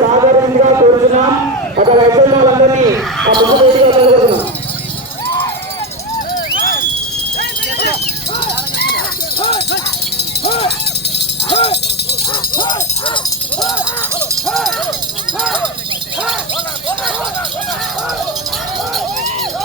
సాధారణంగా కోరుతున్నాం. అక్కడ వాళ్ళందరినీ ఆ ముందు పోటీగా కలుగుతున్నాం.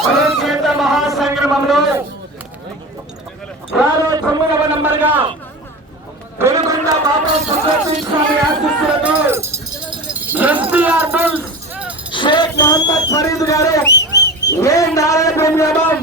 కురుక్షేత్ర మహాసంగ్రమంలో 9వ నంబర్గా వెలుగొండ బాబు స్వామి ఆశీస్సులతో ఎస్పీఆర్ బుల్స్ షేక్ మహమ్మద్ ఫరీద్ గారు ఏ నారాయణపురం గ్రామం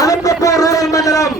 అనంతపురం రూరల్ మండలం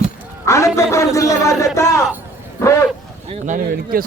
అనంతపురం జిల్లా బాధ్యత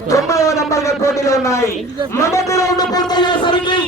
9వ నంబర్ గా పోటీలో ఉన్నాయి. మొదటి రౌండ్ పూర్తయ్యేసరికి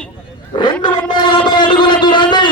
250 అడుగుల దూరాన్ని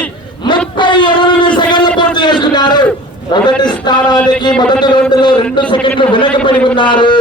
38 సెకండ్ల పూర్తి చేసుకున్నారు. మొదటి స్థానానికి మొదటి రౌండ్లో 2 సెకండ్లు వెనకబడి ఉన్నారు.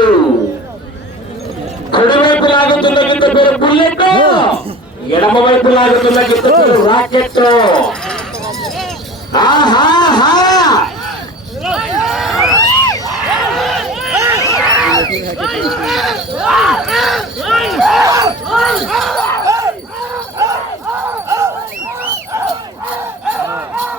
కుడివైపు లాగుతున్న గిత్త పేరు బుల్లెట్, ఎడమ వైపు లాగుతున్న గిత్త పేరు రాకెట్. ఆహాహా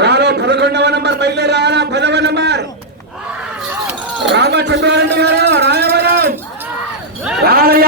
రారో 11వ నంబర్ బయలుదేరారా. 10వ నంబర్ రామచంద్రారెడ్డి గారు రాయవరం రాలయ్య.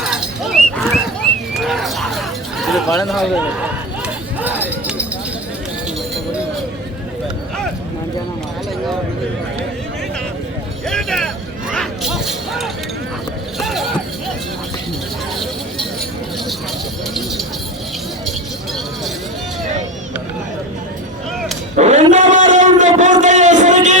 రెండవ రౌండ్ పూర్తయ్యేసరికి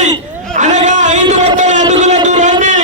అనగా 500 అడుగుల దూరాన్ని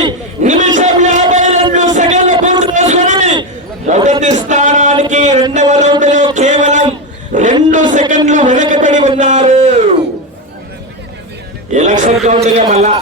నిమిషం 52 సెకండ్ల పూర్తి చేసుకుని మొదటి స్థానానికి రెండవ రౌండ్ లో కేవలం 2 సెకండ్లు వెనకబడి ఉన్నారు. ఎలక్షన్ కౌంట్ గా మళ్ళా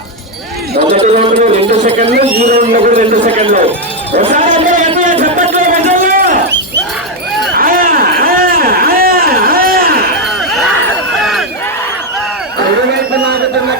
మొదటి రౌండ్ లో 2 సెకండ్లు, ఈ రౌండ్ లో కూడా 2 సెకండ్లు.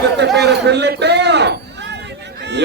గిత్త పేరు బుల్లెట్,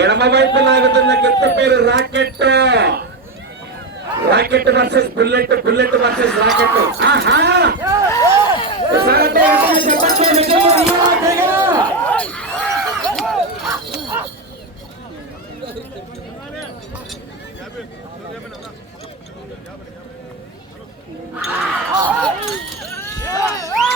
ఎడమ వైపు లాగుతున్న గిత్త పేరు rocket. Rocket versus bullet, bullet versus rocket. ఆహా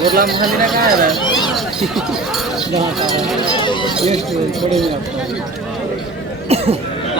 बोला महालीना काय आहे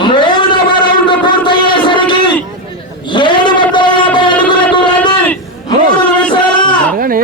మూడవ రౌండ్ పూర్తయ్యేసరికి 750 అడుగుల దూరాన్ని 3 నిమిషాల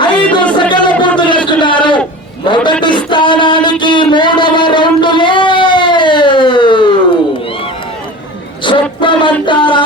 5 సెకండ్ల పూర్తి చేస్తున్నారు. మొదటి స్థానానికి 3వ రౌండ్ లో చెప్పమంటారా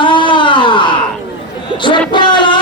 చెప్పాలా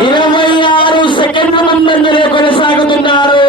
26 సెకండ్ల ముందంజలే కొనసాగుతున్నారు.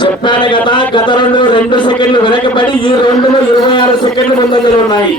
చెప్పాను కదా, గత రౌండ్ 2 సెకండ్లు వెనకబడి ఈ రౌండ్ లో 26 సెకండ్లు ముందంజలు ఉన్నాయి.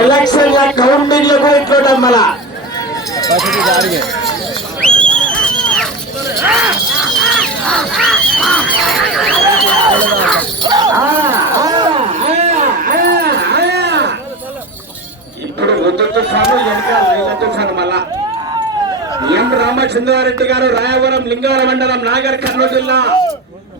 ఎలక్షన్ల కౌంటింగ్ లో ఇట్లా మళ్ళా ఇప్పుడు ఉద్దుతో సాగు వెనక సాగు మళ్ళా. ఎం రామచంద్రారెడ్డి గారు రాయవరం లింగాల మండలం నాగర్ కర్నూలు జిల్లా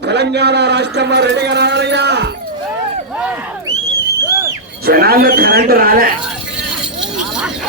తెలంగాణ రాష్ట్రంలో రెడీగా రావాలయ్యా. జనాల్లో కరెంటు రాలే,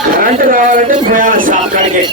కరెంటు రావాలంటే పోయాలి అక్కడికి.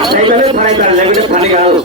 అట్లయితేనే పని అవుతారు, లేకుంటే పని కాదు.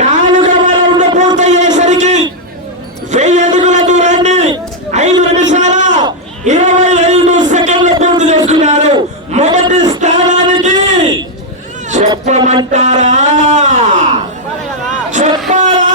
నాలుగవ రౌండ్ పూర్తయ్యేసరికి 1000 అడుగుల దూరాన్ని 5 నిమిషాల 25 సెకండ్ల పూర్తి చేసుకున్నారు. మొదటి స్థానానికి చెప్పమంటారా చెప్పాలా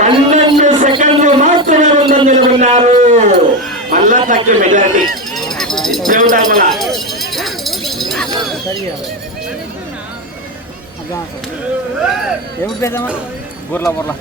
12 సెకండ్లు మాత్రమే ఉందని ఓకే మెజారిటీ ఉంటారు మళ్ళా బుర్లా బుర్లా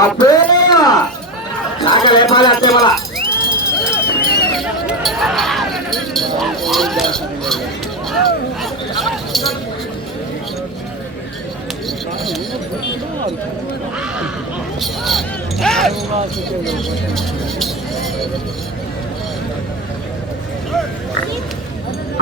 అబ్బే చాక లేపాలి అంతే మళ్ళా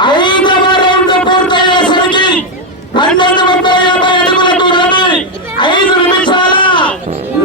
ఐదవ రౌండ్ పూర్తయ్యేసరికి 1250 అడుగుల దూరాన్ని 5 నిమిషాల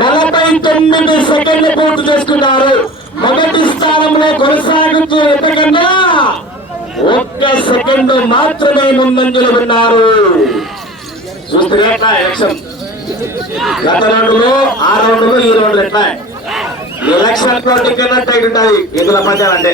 49 సెకండ్లు పూర్తి చేసుకున్నారు. మొదటి స్థానంలో కొనసాగుతూ ఎంతకన్నా 1 సెకండ్ మాత్రమే ముందంజలు ఉన్నారు. చూస్తున్నట్ల ఎలక్షన్ గత రౌండ్లో ఆ రౌండ్లో ఈ రౌండ్ ఎట్లా ఎలక్షన్ కోటి కన్నా టైట్ ఉంటుంది ఎదుల పంచాలంటే.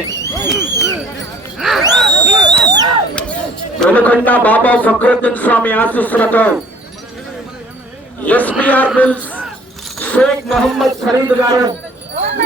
వెనుకొండ బాబా ఫక్రుద్దీన్ స్వామి ఆశీస్సులతో ఎస్బీఆర్ మిల్స్ షేక్ మొహమ్మద్ ఫరీద్ గారు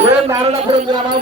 ఏ నారాయణపురం గ్రామం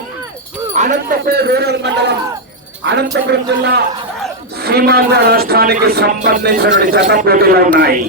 అనంతపూర్ రూరల్ మండలం అనంతపురం జిల్లా సీమాంధ్ర రాష్ట్రానికి సంబంధించిన జత పోటీలు ఉన్నాయి.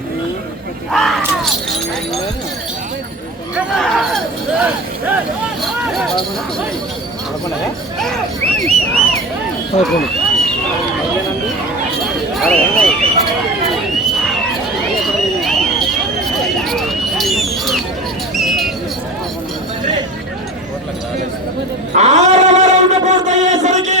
ఆరవ రౌండ్ పూర్తయ్యేసరికి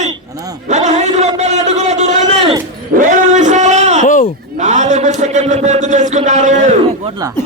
1500 అడుగుల దూరాన్ని 7 నిమిషాల 4 సెకండ్లు పూర్తి చేసుకున్నారు.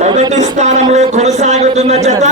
మొదటి స్థానంలో కొనసాగుతున్న జత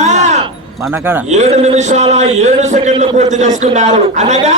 7 నిమిషాల 7 సెకండ్లు పూర్తి చేసుకున్నారు. అనగా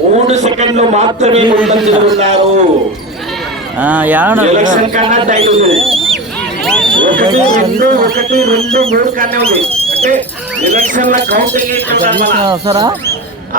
3 సెకండ్లు మాత్రమే ముందంజలో ఉన్నారు. ఎలక్షన్ కన్నా టైం ఉంది. 1, 2, 1, 2, 3 కన్నా ఉంది. అంటే ఎలక్షన్ లో కౌంటింగ్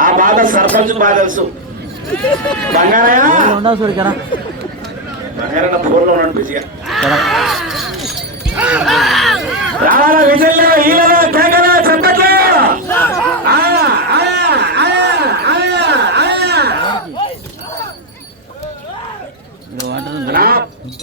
ఆ బాధ సర్పంచ్ బాధ తెలుసు. బంగారయ్య బంగారన్న ఫోన్లో ఉన్నాడు బిజీగా. రావాలా విజయ్ ఈయన కేకలు చెప్పట్లు.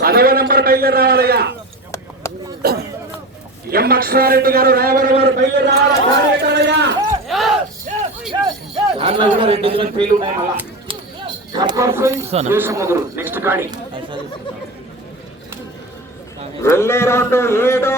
10వ నంబర్ బయలుదేరి రావాలయ్యా. ఎం అక్షరారెడ్డి గారు రాయవరం వారు బయలుదేరి రావాలయ్యా. దాంట్లో కూడా 2 దిన పేర్లు ఉన్నాయి. మళ్ళా నెక్స్ట్ గాడి వెళ్ళే రౌండ్ 7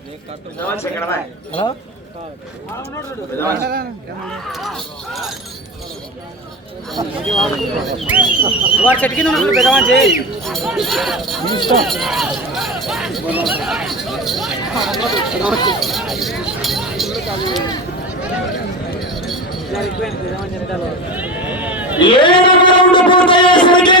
7వ రౌండ్ పూర్తయ్యేసరికి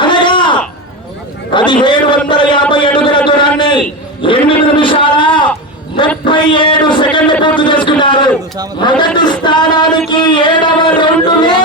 అనగా 1750 అడుగుల దూరాన్ని 8 నిమిషాల 37 సెకండ్లు పూర్తి చేసుకున్నారు. మొదటి స్థానానికి 7వ రౌండ్లో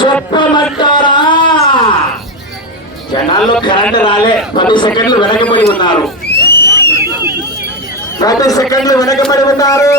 చెప్పమంటారా? జనాల్లో కరెంట్ రాలే. 10 సెకండ్లు వెనకబడి ఉన్నారు. 10 సెకండ్లు వెనకబడి ఉన్నారు.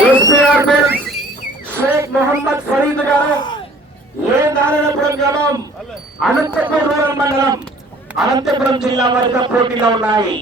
ఎస్బీఆర్ మిల్స్ షేక్ మొహమ్మద్ ఫరీద్ గారు ఏ నారాయణపురం గ్రామం అనంతపురం రూరల్ మండలం అనంతపురం జిల్లా వరకు పోటీలో ఉన్నాయి.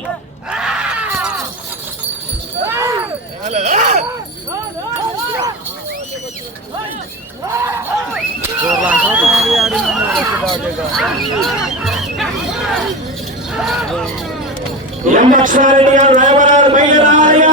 ఎం అక్షరారెడ్డి గారు రాయవరం బయలుదేరాలయ్యా.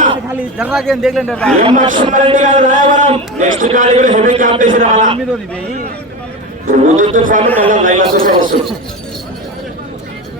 ఎం అక్షరారెడ్డి గారు రాయవరం నెక్స్ట్ గాడి కూడా హెవీ కాంపిటీషన్ రావాలా.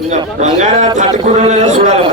ఇంకా బంగారా తట్టుకున్న చూడాలి.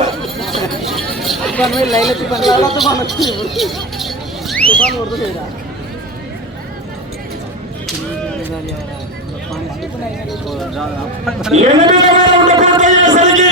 ఎనిమిదవ రౌండ్ పూర్తయ్యేసరికి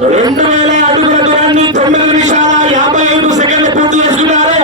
2000 అడుగుల దూరాన్ని 9 నిమిషాల 55 సెకండ్లు పూర్తి చేసుకున్నారు.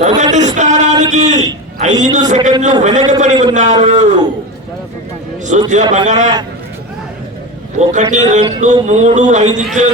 మొదటి స్థానానికి 5 సెకండ్లు వెనకబడి ఉన్నారు. సూచిగా బంగారా 1, 2, 3, 5 ఇచ్చే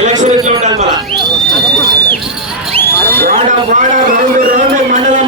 ఎలక్షన్ ఇట్లా ఉండాలి. మన వాడ రౌండ్ మండలం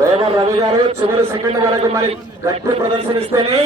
రేవర్ రవి గారు చివరి సెకండ్ వరకు మరి గట్టి ప్రదర్శనిస్తేనే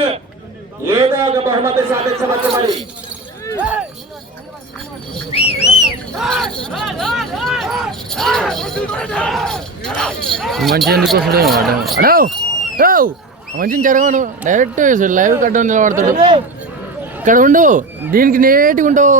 ఏదో ఒక బహుమతి సాధించవచ్చు. మరి మంచి ఎందుకు వస్తాడు మంచిగా జరగను డైరెక్ట్ లైవ్ కట్టడం నిలబడతాడు. ఇక్కడ ఉండు దీనికి నేటిగా ఉండవు.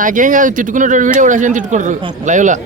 నాకేం కాదు తిట్టుకునేటోడు వీడియో కూడా వచ్చి తిట్టుకుంటారు లైవ్ లా.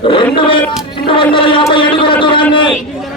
2250 అడుగుల దూరాన్ని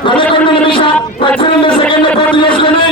11 నిమిషాల 18 సెకండ్లు పూర్తి చేసుకుని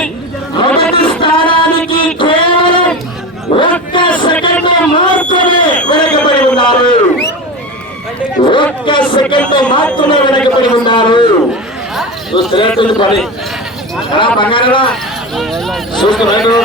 మొదటి స్థానానికి కేవలం 1 సెకండ్ మాత్రమే వెనకబడి ఉన్నారు. 1 సెకండ్ మాత్రమే వెనకబడి ఉన్నారు. చూస్తున్నట్టు పని బంగారా చూస్తున్నట్టు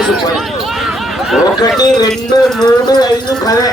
1, 2, 3, 5 10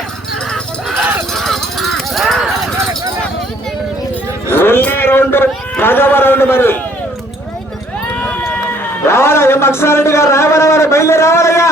రౌండ్ 10వ రౌండ్. మరి రావాలా ఎం అక్షారెడ్డి గారు రావాలవారు బయలుదేరి రావాలయ్యా.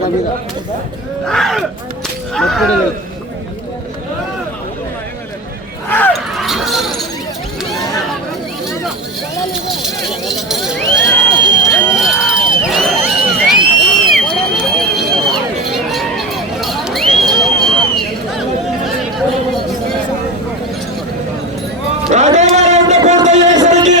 పూర్తయ్యేసరికి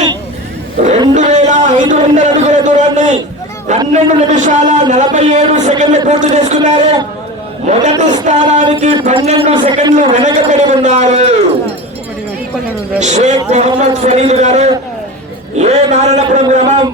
2500 అడుగుల దూరాన్ని 12 నిమిషాల 47 సెకండ్లు పూర్తి చేసుకున్నారు. మొదటి స్థానానికి 12 సెకండ్లు వెనకబడి ఉన్నారు. షేక్ మొహమ్మద్ ఫరీద్ గారు ఏ నారాయణపురం గ్రామం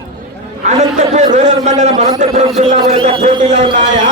అనంతపూర్ రూరల్ మండలం అనంతపురం జిల్లా వద్ద పోటీలో ఉన్నాయా.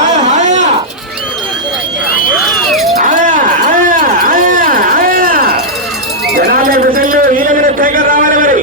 జనాభా విధులు ఈయన టైగర్ రావాలి. మరి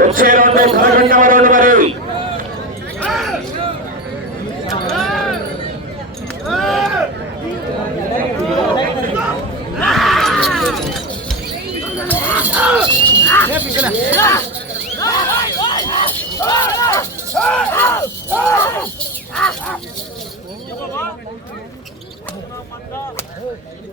వచ్చే రౌండ్ 11వ రౌండ్. మరి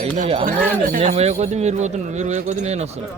అయినా నేను పోయే కొద్దీ మీరు పోతున్నారు, మీరు పోయే కొద్దీ నేను వస్తాను.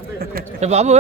బాబు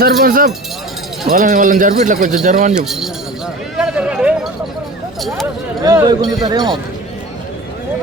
సర్పంచ్ సాబ్ వాళ్ళని జరిపి ఇట్లా కొంచెం జరమని చెప్పు.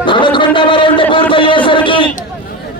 11వ రౌండ్ పూర్తయ్యేసరికి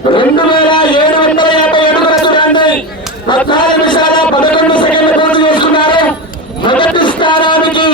2750 అడుగుల దూరాన్ని 14 నిమిషాల 11 సెకండ్లు పూర్తి చేసుకున్నారు. మొదటి స్థానానికి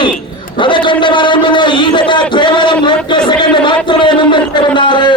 11వ రౌండ్ లో ఈతగా కేవలం 1 సెకండ్ మాత్రమే ముందంజలో ఉన్నారు.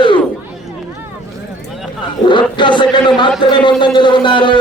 1 సెకండ్ మాత్రమే ముందంజలో ఉన్నారు.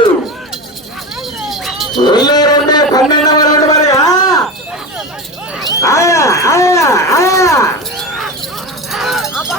వెళ్ళే రౌండ్ 12వ రౌండ్. మరి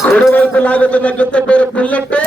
కుడివైపు లాగుతున్న గిత్త పేరు పిల్లట్టు,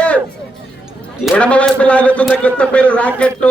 ఎడమ వైపు లాగుతున్న గిత్త పేరు రాకెట్.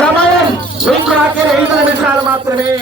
సమయం మీకు ఆఖరి 5 నిమిషాలు మాత్రమే.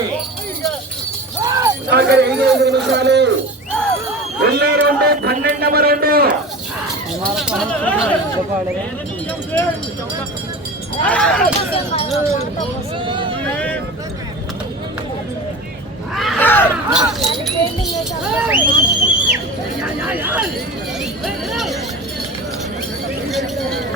ఆఖరి 5 నిమిషాలు. వెళ్ళే 2 12వ 2.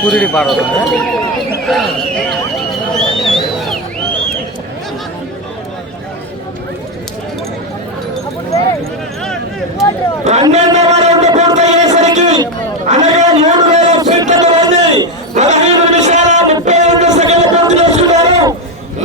పూరిడి పాడవుతుంది. పన్నెండవ రౌండ్ పూర్తయ్యేసరికి అనగా 3000 ఫీట్ల మంది 15 నిమిషాల 32 సెకండ్లు పూర్తి చేసుకున్నారు.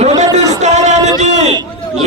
మొదటి స్థానానికి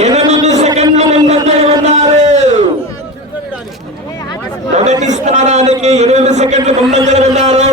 8 సెకండ్లు ముందంజలో ఉన్నారు. మొదటి స్థానానికి 8 సెకండ్లు ముందంజలో ఉన్నారు.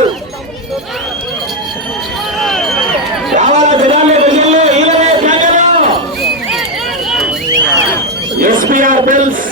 ఎస్పీఆర్ బిల్స్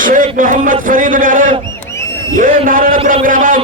షేక్ మొహమ్మద్ ఫరీద్ గారు, ఏ నారాయణపురం గ్రామం,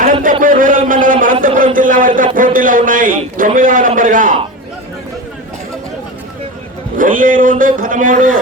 అనంతపూర్ రూరల్ మండలం, అనంతపురం జిల్లా వారితో పోటీలో ఉన్నాయి. 9వ నంబర్ గా వెళ్ళే 2 13.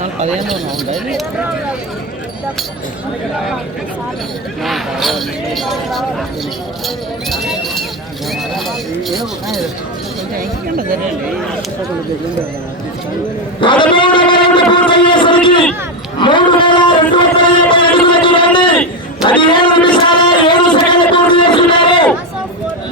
నాకు 15 ఉండాలి.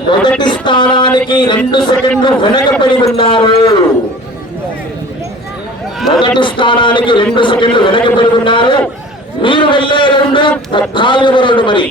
మొదటి స్థానానికి 2 సెకండ్లు వెనకబడి ఉన్నారు. మొదటి స్థానానికి 2 సెకండ్లు వెనకబడి ఉన్నారు. మీరు వెళ్ళే 2 14వ రౌండ్. మరి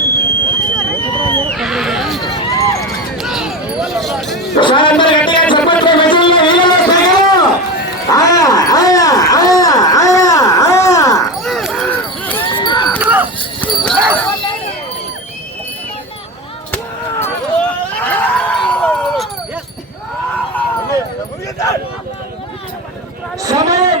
సమయం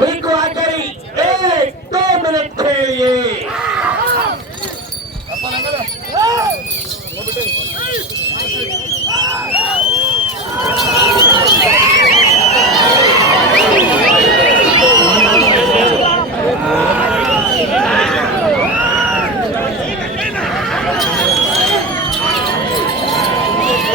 మీకు ఆఖరి 1 మినిట్.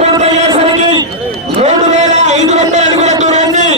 పూర్తయ్యేసరికి 3500 అడుగుల దూరాన్ని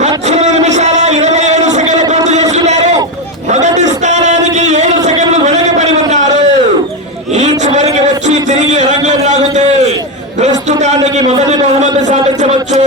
18 నిమిషాల 27 సెకండ్లు పూర్తి చేసుకున్నారు. మొదటి స్థానానికి 7 సెకండ్లు వెనకబడి ఉన్నారు. ఈ చివరికి వచ్చి తిరిగి రంగం లాగితే ప్రస్తుతానికి మొదటి బహుమతి సాధించవచ్చు.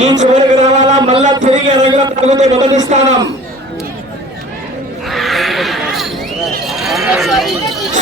ఈ చివరికి రావాలా, మళ్ళా తిరిగి రంగం లాగితే మొదటి స్థానం.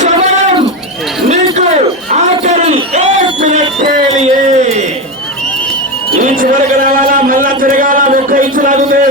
సమయం మీకు ఆఖరి 1 మినిట్. ఈ చివరికి రావాలా, మళ్ళా తిరగాల, 1 ఇంచు లాగితే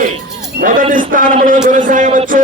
మొదటి స్థానంలో కొనసాగవచ్చు.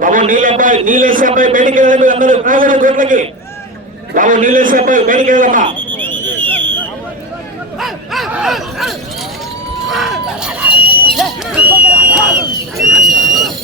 బాబు నీలేసే అబ్బాయి బయటికి వెళ్ళండి. అందరూ రాగడం కోట్లకి. బాబు నీలేసే అబ్బాయి బయటికి వెళ్ళమ్మా.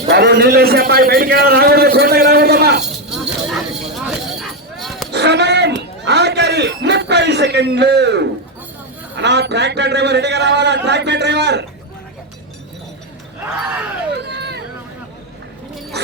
బాబు నీలేసే అబ్బాయి బయటికి రాకూడదు, కోట్లకి రాకూడదమ్మా. సమయం ఆఖరి 30 సెకండ్లు. అలా ట్రాక్టర్ డ్రైవర్ రెడీగా రావాలా. ట్రాక్టర్ డ్రైవర్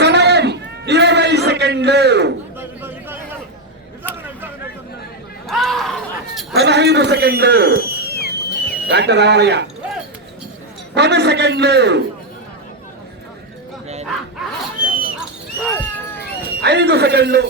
సమయం 20 సెకండ్లు. 15 సెకండ్లు. ట్రాక్టర్ రావాలయ్యా. 10 సెకండ్లు 5 సెకండ్లు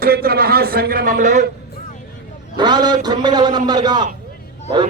క్షేత్ర మహాసంగ్రామంలో వాళ్ళ 9వ నంబర్గా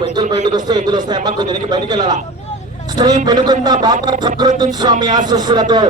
ఎద్దులు బయటకు వస్తే ఎద్దులు వస్తాయి అమ్మ కొద్దికి బయటికి వెళ్ళాలా శ్రీ పెనుకొండ బాబా ఫక్రుద్దీన్ స్వామి ఆశీస్సులతో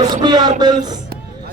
ఎస్పీఆర్ బిల్స్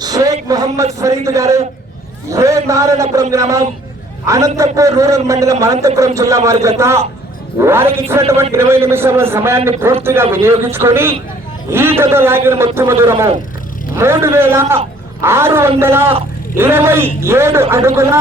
షేక్ మొహమ్మద్ ఫరీద్ గారు ఏ నారాయణపురం గ్రామం అనంతపూర్ రూరల్ మండలం అనంతపురం జిల్లా వారి జత వారికి ఇచ్చినటువంటి 20 నిమిషాల సమయాన్ని పూర్తిగా వినియోగించుకొని ఈ జత లాగిన మొత్తం దూరము 3627 అడుగుల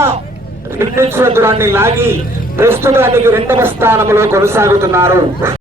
2 ఇంచుల దూరాన్ని లాగి ప్రస్తుతానికి 2వ స్థానంలో కొనసాగుతున్నారు.